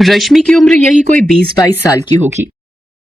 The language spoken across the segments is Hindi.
रश्मि की उम्र यही कोई 20-22 साल की होगी।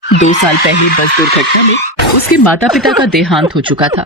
2 साल पहले बस दुर्घटना में उसके माता पिता का देहांत हो चुका था।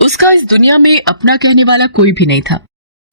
उसका इस दुनिया में अपना कहने वाला कोई भी नहीं था।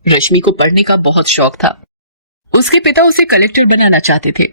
रश्मि को पढ़ने का बहुत शौक था। उसके पिता उसे कलेक्टर बनाना चाहते थे।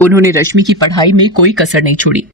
उन्होंने रश्मि की पढ़ाई में कोई कसर नहीं छोड़ी,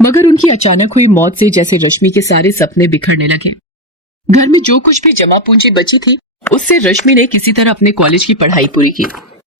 मगर उनकी अचानक हुई मौत से जैसे रश्मि के सारे सपने बिखरने लगे। घर में जो कुछ भी जमा पूंजी बची थी, उससे रश्मि ने किसी तरह अपने कॉलेज की पढ़ाई पूरी की।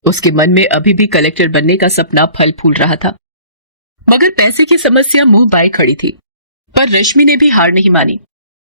उसके मन में अभी भी कलेक्टर बनने का सपना फल फूल रहा था, मगर पैसे की समस्या मुंह बाए खड़ी थी। पर रश्मि ने भी हार नहीं मानी।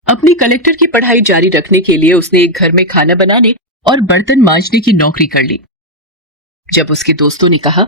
अपनी कलेक्टर की पढ़ाई जारी रखने के लिए उसने एक घर में खाना बनाने और बर्तन मांजने की नौकरी कर ली। जब उसके दोस्तों ने कहा,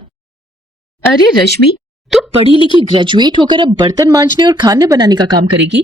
अरे रश्मि, तू पढ़ी लिखी ग्रेजुएट होकर अब बर्तन मांजने और खाना बनाने का काम करेगी?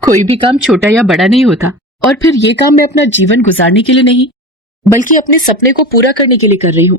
कोई भी काम छोटा या बड़ा नहीं होता, और फिर ये काम मैं अपना जीवन गुजारने के लिए नहीं, बल्कि अपने सपने को पूरा करने के लिए कर रही हूं।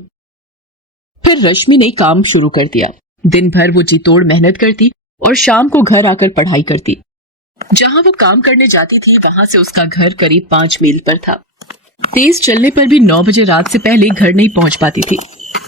फिर रश्मि ने काम शुरू कर दिया। दिन भर वो जी तोड़ मेहनत करती और शाम को घर आकर पढ़ाई करती। जहां वो काम करने जाती थी, वहां से उसका घर करीब 5 मील पर था। तेज चलने पर भी 9 बजे रात से पहले घर नहीं पहुंच पाती थी।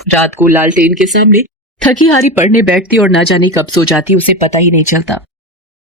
रात को लालटेन के सामने थकी हारी पढ़ने बैठती और ना जाने कब सो जाती, उसे पता ही नहीं चलता।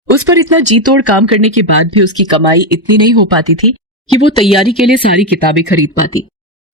उस पर इतना जी तोड़ काम करने के बाद भी उसकी कमाई इतनी नहीं हो पाती थी कि वो तैयारी के लिए सारी किताबें खरीद पाती।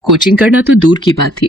कोचिंग करना तो दूर की बात थी।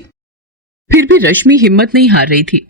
फिर भी रश्मि हिम्मत नहीं हार रही थी।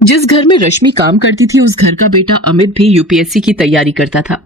जिस घर में रश्मि काम करती थी, उस घर का बेटा अमित भी यूपीएससी की तैयारी करता था।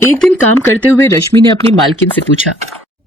एक दिन काम करते हुए रश्मि ने अपनी मालकिन से पूछा,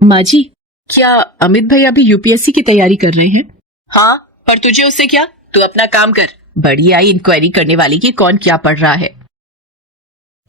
माँ जी, क्या अमित भैया भी यूपीएससी की तैयारी कर रहे हैं? हाँ, पर तुझे उससे क्या? तू अपना काम कर। बड़ी आई इंक्वायरी करने वाली कि कौन क्या पढ़ रहा है।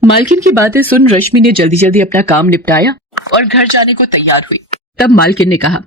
मालकिन की बातें सुन रश्मि ने जल्दी जल्दी अपना काम निपटाया और घर जाने को तैयार हुई। तब मालकिन ने कहा,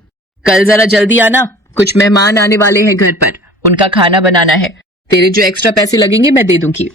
कल जरा जल्दी आना, कुछ मेहमान आने वाले हैं घर पर, उनका खाना बनाना है। तेरे जो एक्स्ट्रा पैसे लगेंगे मैं दे दूंगी।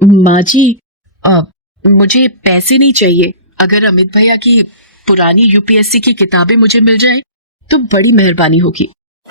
माँ जी, मुझे पैसे नहीं चाहिए। अगर अमित भैया की पुरानी यूपीएससी की किताबें मुझे मिल जाए तो बड़ी मेहरबानी होगी।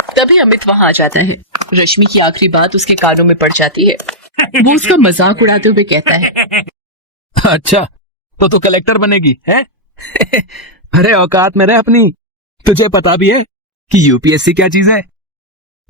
तभी अमित वहां आ जाता है। रश्मि की आखिरी बात उसके कानों में पड़ जाती है। वो उसका मजाक उड़ाते हुए कहता है, अच्छा, तो तू कलेक्टर बनेगी हैं? अरे औकात में रह अपनी। तुझे पता भी है कि यूपीएससी क्या चीज है?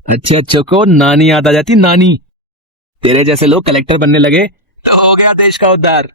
अच्छे अच्छों को नानी याद आ जाती, नानी। तेरे जैसे लोग कलेक्टर बनने लगे तो हो गया देश का उद्धार।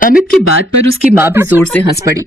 अमित की बात पर उसकी माँ भी जोर से हंस पड़ी।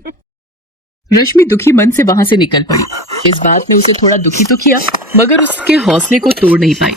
रश्मि दुखी मन से वहां से निकल पड़ी। इस बात ने उसे थोड़ा दुखी तो किया, मगर उसके हौसले को तोड़ नहीं पाई।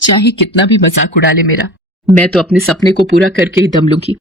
चाहे कितना भी मजाक उड़ा ले मेरा, मैं तो अपने सपने को पूरा करके ही दम लूंगी।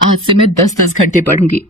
आज से मैं 10-10 घंटे पढ़ूंगी।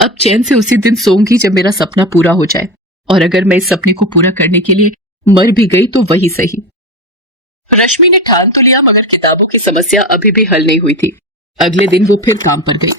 अब चैन से उसी दिन सोऊंगी जब मेरा सपना पूरा हो जाए, और अगर मैं इस सपने को पूरा करने के लिए मर भी गई तो वही सही। रश्मि ने ठान तो लिया, मगर किताबों की समस्या अभी भी हल नहीं हुई थी। अगले दिन वो फिर काम पर गई।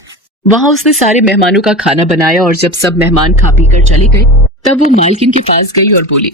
वहां उसने सारे मेहमानों का खाना बनाया, और जब सब मेहमान खा पी कर चले गए, तब वो मालकिन के पास गई और बोली,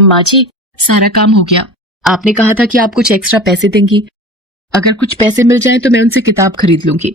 माँ जी, सारा काम हो गया। आपने कहा था कि आप कुछ एक्स्ट्रा पैसे देंगी। अगर कुछ पैसे मिल जाएं तो मैं उनसे किताब खरीद लूंगी।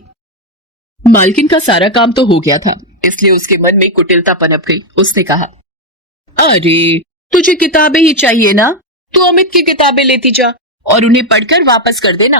मालकिन का सारा काम तो हो गया था, इसलिए उसके मन में कुटिलता पनप गई। उसने कहा, अरे तुझे किताबें ही चाहिए ना, तू अमित की किताबें लेती जा और उन्हें पढ़कर वापस कर देना।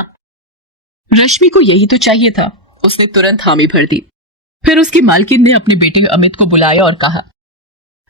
रश्मि को यही तो चाहिए था। उसने तुरंत हामी भर दी। फिर उसकी मालकिन ने अपने बेटे अमित को बुलाया और कहा,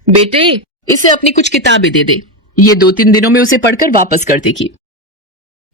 बेटे, इसे अपनी कुछ किताबें दे दे, ये 2-3 दिनों में उसे पढ़कर वापस कर देगी।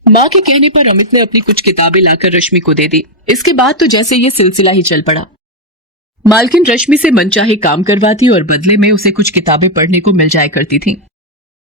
माँ के कहने पर अमित ने अपनी कुछ किताबें लाकर रश्मि को दे दी। इसके बाद तो जैसे ये सिलसिला ही चल पड़ा। मालकिन रश्मि से मनचाहे काम करवाती और बदले में उसे कुछ किताबें पढ़ने को मिल जाया करती थी।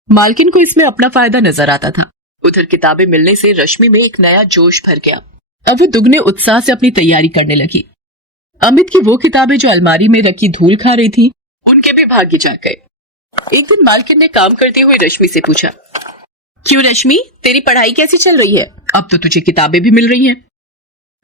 मालकिन को इसमें अपना फायदा नजर आता था। उधर किताबें मिलने से रश्मि में एक नया जोश भर गया। अब वो दुगने उत्साह से अपनी तैयारी करने लगी। अमित की वो किताबें जो अलमारी में रखी धूल खा रही थी, उनके भी भाग्य जाग गए। एक दिन मालकिन ने काम करते हुए रश्मि से पूछा, क्यों रश्मि, तेरी पढ़ाई कैसी चल रही है? अब तो तुझे किताबें भी मिल रही हैं।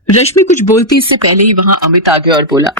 रश्मि कुछ बोलती इससे पहले ही वहां अमित आ गया और बोला,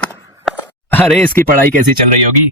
अरे इसकी पढ़ाई कैसी चल रही होगी?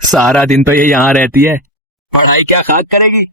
सारा दिन तो ये यहाँ रहती है, पढ़ाई क्या खाक करेगी?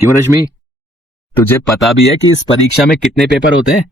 क्यों रश्मि, तुझे पता भी है कि इस परीक्षा में कितने पेपर होते हैं?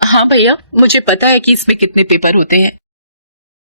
हाँ भैया, मुझे पता है कि इसमें कितने पेपर होते हैं।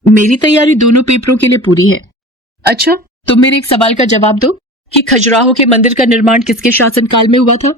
मेरी तैयारी दोनों पेपरों के लिए पूरी है। अच्छा, तुम मेरे एक सवाल का जवाब दो कि खजुराहो के मंदिर का निर्माण किसके शासनकाल में हुआ था?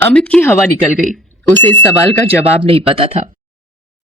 अमित की हवा निकल गई। उसे इस सवाल का जवाब नहीं पता था।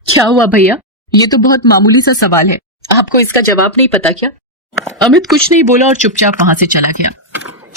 क्या हुआ भैया, ये तो बहुत मामूली सा सवाल है, आपको इसका जवाब नहीं पता क्या? अमित कुछ नहीं बोला और चुपचाप वहां से चला गया।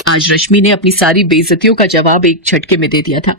आज रश्मि ने अपनी सारी बेइज्जतियों का जवाब एक झटके में दे दिया था।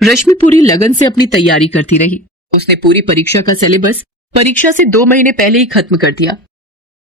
रश्मि पूरी लगन से अपनी तैयारी करती रही। उसने पूरी परीक्षा का सिलेबस परीक्षा से 2 महीने पहले ही खत्म कर दिया।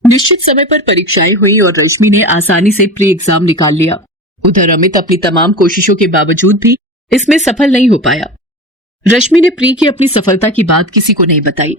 निश्चित समय पर परीक्षाएं हुई और रश्मि ने आसानी से प्री एग्जाम निकाल लिया। उधर अमित अपनी तमाम कोशिशों के बावजूद भी इसमें सफल नहीं हो पाया। रश्मि ने प्री की अपनी सफलता की बात किसी को नहीं बताई।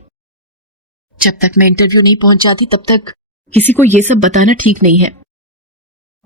जब तक मैं इंटरव्यू नहीं पहुंच जाती तब तक किसी को यह सब बताना ठीक नहीं है।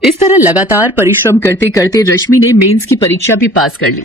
इस तरह लगातार परिश्रम करते करते रश्मि ने मेंस की परीक्षा भी पास कर ली।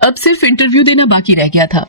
अब सिर्फ इंटरव्यू देना बाकी रह गया था।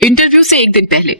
इंटरव्यू से एक दिन पहले,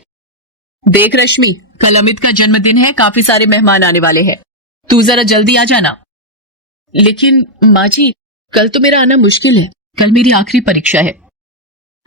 देख रश्मि, कल अमित का जन्मदिन है, काफी सारे मेहमान आने वाले हैं, तू जरा जल्दी आ जाना। लेकिन माँ जी, कल तो मेरा आना मुश्किल है, कल मेरी आखिरी परीक्षा है।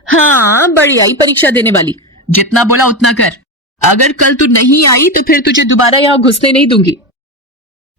हाँ, बड़ी आई परीक्षा देने वाली, जितना बोला उतना कर। अगर कल तू नहीं आई तो फिर तुझे दोबारा यहां घुसने नहीं दूंगी।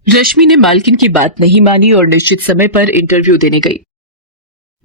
रश्मि ने मालकिन की बात नहीं मानी और निश्चित समय पर इंटरव्यू देने गई।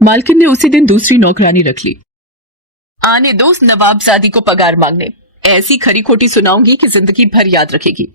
मालकिन ने उसी दिन दूसरी नौकरानी रख ली। आने दो उस नवाबजादी को पगार मांगने, ऐसी खरी खोटी सुनाऊंगी कि जिंदगी भर याद रखेगी।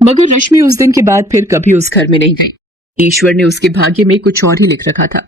मगर रश्मि उस दिन के बाद फिर कभी उस घर में नहीं गई। ईश्वर ने उसके भाग्य में कुछ और ही लिख रखा था।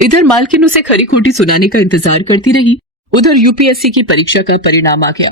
इधर मालकिन उसे खरी खोटी सुनाने का इंतजार करती रही, उधर यूपीएससी की परीक्षा का परिणाम आ गया।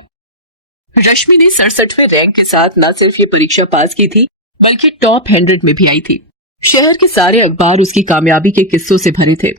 रश्मि ने 67वें रैंक के साथ न सिर्फ ये परीक्षा पास की थी बल्कि टॉप 100 में भी आई थी। शहर के सारे अखबार उसकी कामयाबी के किस्सों से भरे थे।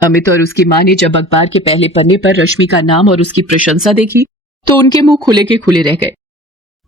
अमित और उसकी मां ने जब अखबार के पहले पन्ने पर रश्मि का नाम और उसकी प्रशंसा देखी तो उनके मुंह खुले के खुले रह गए।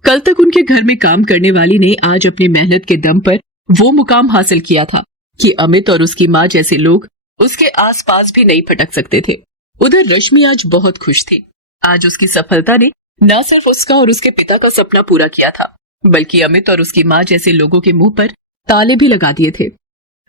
कल तक उनके घर में काम करने वाली ने आज अपनी मेहनत के दम पर वो मुकाम हासिल किया था कि अमित और उसकी मां जैसे लोग उसके आसपास भी नहीं फटक सकते थे। उधर रश्मि आज बहुत खुश थी। आज उसकी सफलता ने न सिर्फ उसका और उसके पिता का सपना पूरा किया था बल्कि अमित और उसकी मां जैसे लोगों के मुंह पर ताले भी लगा दिए थे,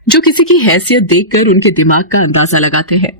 जो किसी की हैसियत देखकर उनके दिमाग का अंदाजा लगाते हैं।